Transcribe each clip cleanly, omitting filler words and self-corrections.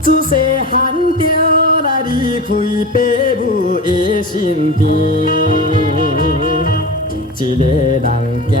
自细汉就来离开爸母的身边，一个人行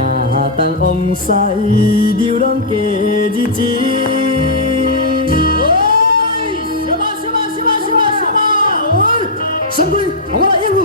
东往西，流浪过日子。三哥，我来应付。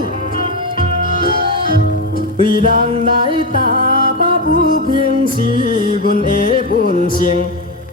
为人来打抱不平是阮的本性，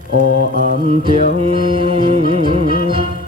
黑暗中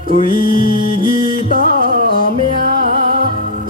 为义夺命，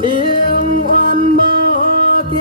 永远无惊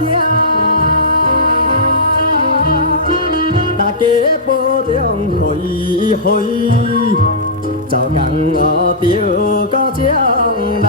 吓。大家保重，嘿嘿。早讲学着到将来，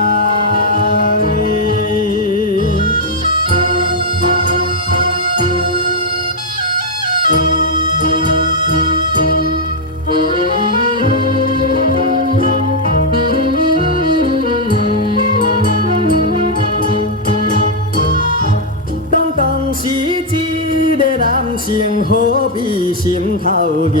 当时一个男性好比心头硬。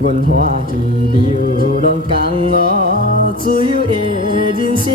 阮欢喜流浪江湖，自由的人生。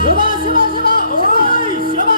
什么？喂，什么？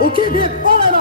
有气魄，我来吧。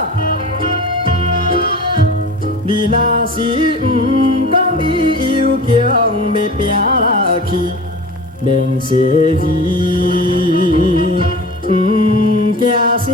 你若是不讲理又强要拼落去，练习字，不惊生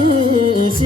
死。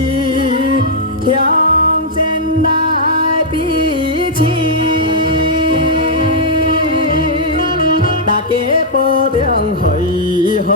大家保重，嘿嘿，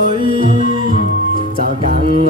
早讲学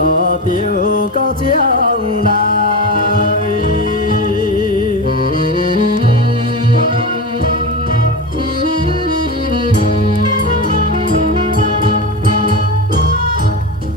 着到将来。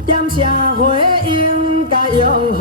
踮社会应该用予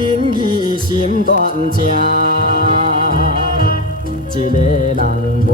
人义心断正。一个人无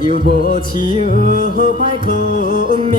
忧无愁，好歹困命。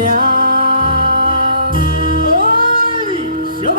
什么？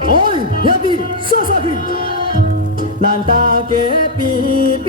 哎，兄弟，煞去！咱大家边兄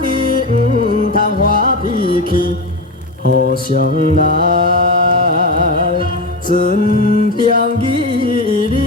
弟，唔通发脾气，互相来尊重义理。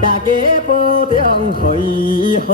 大家保重，嘿嘿，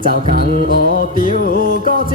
早讲学着到将